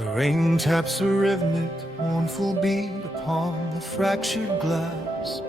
The rain taps a rhythmic, mournful beat upon the fractured glass,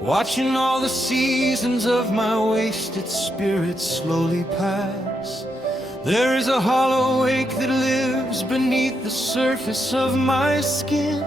watching all the seasons of my wasted spirit slowly pass. There is a hollow ache that lives beneath the surface of my skin,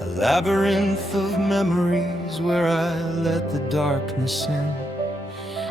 a labyrinth of memories where I let the darkness in.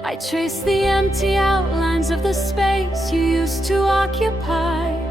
I trace the empty outlines of the space you used to occupy,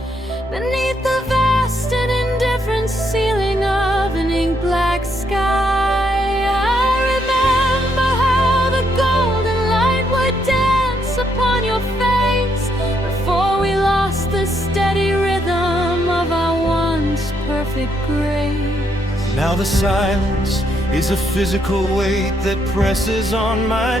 beneath the vast and indifferent ceiling of an ink black sky. I remember how the golden light would dance upon your face before we lost the steady rhythm of our once perfect grace. Now the silence is a physical weight that presses on my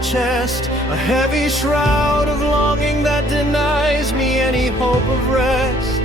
chest, a heavy shroud of longing that denies me any hope of rest.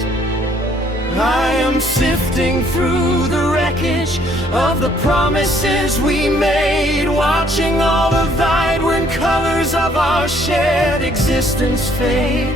I am sifting through the wreckage of the promises we made, watching all the vibrant colors of our shared existence fade.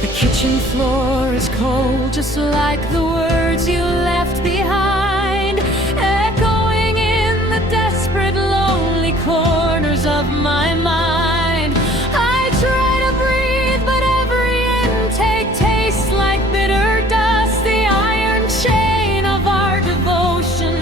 The kitchen floor is cold, just like the words you left behind, echoing in the desperate, lonely corners of my mind. I try to breathe, but every intake tastes like bitter dust. The iron chain of our devotion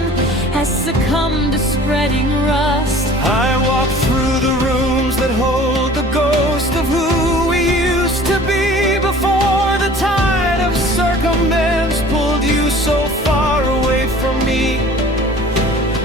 has succumbed to spreading rust. I walk through the rooms that hold the ghost of who we used to be before the tide of circumstance pulled you so far away from me.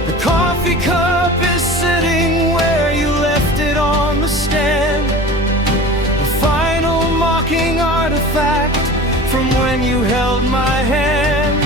The coffee cup is sitting where you left it on the stand, the final mocking artifact from when you held my hand.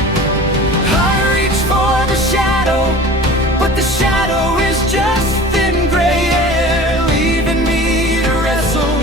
I reach for the shadow, but the shadow is just thin gray air, leaving me to wrestle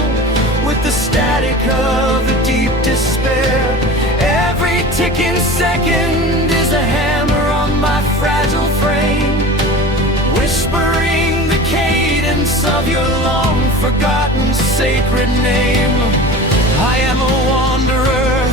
with the static of a deep despair. Every ticking second is a hammer on my fragile frame, whispering the cadence of your long-forgotten sacred name. I am a wanderer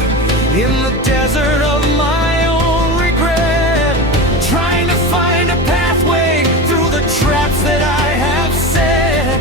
in the desert of my own regret, trying to find a pathway through the traps that I have set.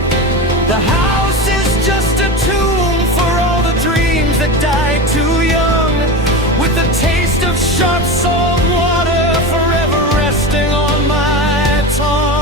The house is just a tomb for all the dreams that died too young, with the taste of sharp salt water forever resting on my tongue.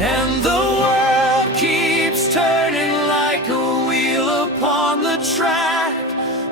And the world keeps turning like a wheel upon the track,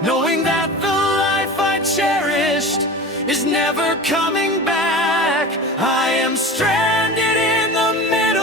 knowing that the life I cherished is never coming back. I am stranded in the middle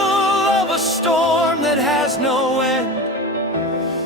of a storm that has no end,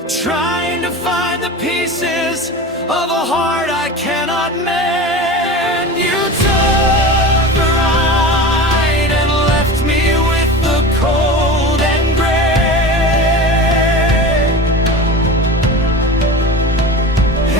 trying to find the pieces of a heart I cannot mend. You took the ride and left me with the cold and gray,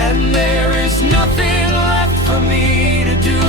and there is nothing left for me to do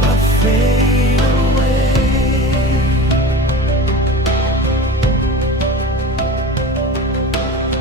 but fade away.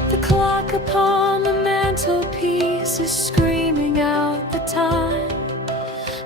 The clock upon the mantelpiece is screaming out the time,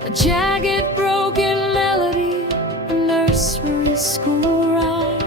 a jagged, broken melody, a nursery school rhyme.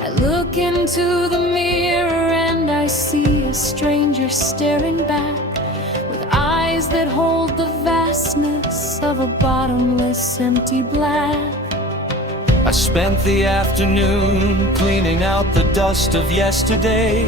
I look into the mirror and I see a stranger staring back, with eyes that hold the vastness of a bottomless, empty black. I spent the afternoon cleaning out the dust of yesterday,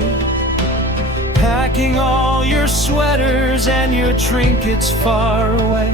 packing all your sweaters and your trinkets far away.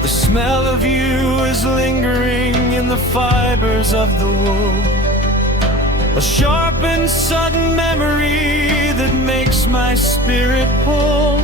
The smell of you is lingering in the fibers of the wool, a sharp and sudden memory that makes my spirit pull.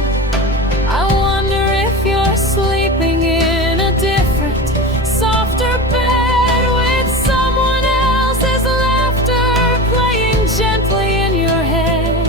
I wonder if you're sleeping in a different, softer bed, with someone else's laughter playing gently in your head.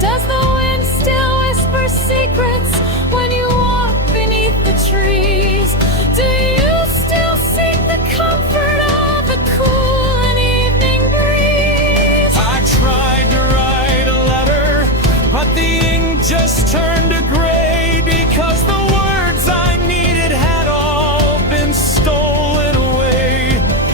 Does the wind still whisper secrets when you walk beneath the trees? Do you still seek the comfort of a cool and evening breeze? I try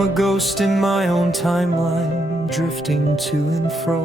I'm a ghost in my own timeline, drifting to and fro,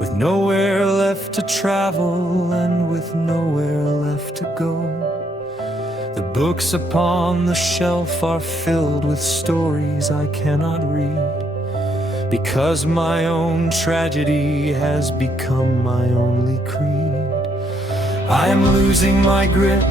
with nowhere left to travel and with nowhere left to go. The books upon the shelf are filled with stories I cannot read, because my own tragedy has become my only creed. I am losing my grip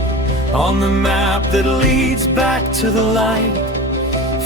on the map that leads back to the light,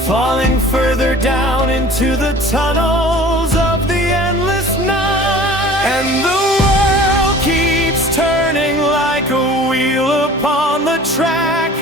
falling further down into the tunnels of the endless night. And the world keeps turning like a wheel upon the track,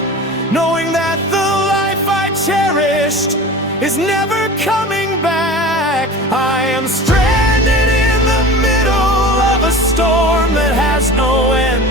knowing that the life I cherished is never coming back. I am stranded in the middle of a storm that has no end,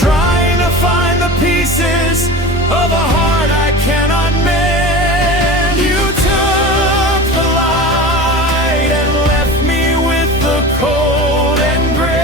trying to find the pieces of a heart I cannot mend. You took the light and left me with the cold and gray,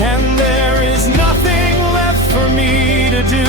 and there is nothing left for me to do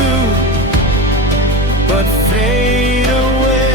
but fade away.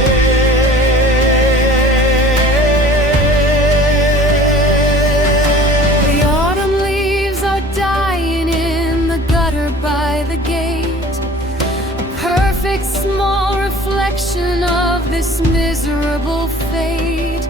Small reflection of this miserable fate.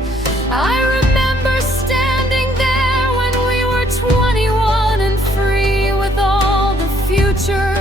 I remember standing there when we were 21 and free, with all the future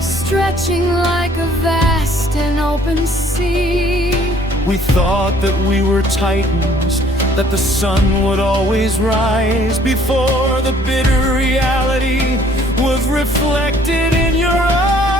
stretching like a vast and open sea. We thought that we were titans, that the sun would always rise, before the bitter reality was reflected in your eyes.